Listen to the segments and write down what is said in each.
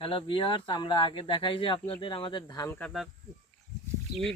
Hello viewers, আমরা আগে দেখাই যে আপনাদের আমাদের ধান কাটার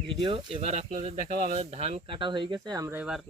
ভিডিও। এবার আপনাদের দেখাবো আমাদের ধান কাটা হয়ে গেছে। আমরা এবার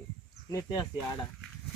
নিতে আসি আড়া।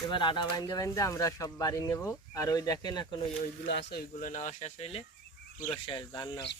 এবার আড়া বাইন্দে বাইন্দে আমরা সব বাড়ি নেব। আর ওই দেখেন এখন ওইগুলো আছে, ওইগুলো নেওয়া শেষ হইলে পুরো শেষ ধান নেওয়া।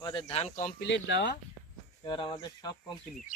আমাদের ধান কমপ্লিট দেওয়া, এবার আমাদের সব কমপ্লিট।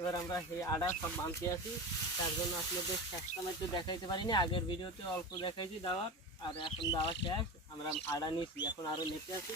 এবার আমরা সেই আড়া সব বাঁধতে আসি। তার জন্য আপনাদের শেষ সময়তে দেখাইতে পারিনি, আগের ভিডিওতে অল্প দেখাইছি দেওয়ার। আর এখন দেওয়া শেষ, আমরা আড়া নিয়েছি, এখন আরও নিতে আসি।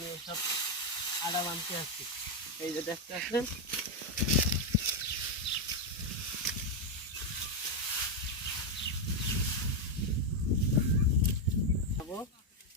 নিয়ে সব আড়া বাঁধতে আসছি। এই যে দেখতে আসছেন,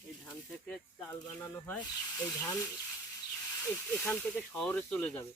এই ধান থেকে চাল বানানো হয়। এই ধান এখান থেকে শহরে চলে যাবে,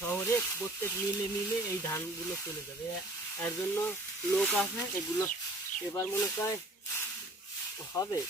শহরে প্রত্যেক মিলে এই ধানগুলো চলে যাবে। এর জন্য লোক আছে। এগুলো এবার মনে হয় হবে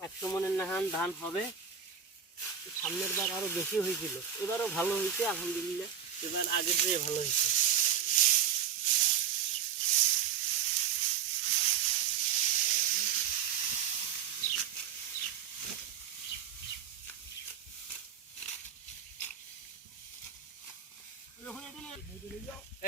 100 মনের ধান হবে। সামনের বার আরও বেশি হয়েছিল, এবারও ভালো হয়েছে আলহামদুলিল্লাহ। এবার আগের চেয়ে ভালো হয়েছে।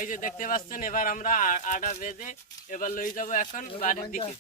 এই যে দেখতে পাচ্ছেন, এবার আমরা আটা বেঁধে এবার লই যাব এখন বাড়ির দিকে।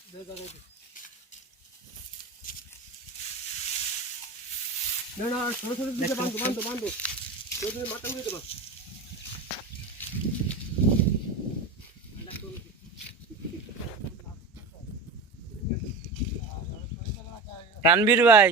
তানভীর ভাই,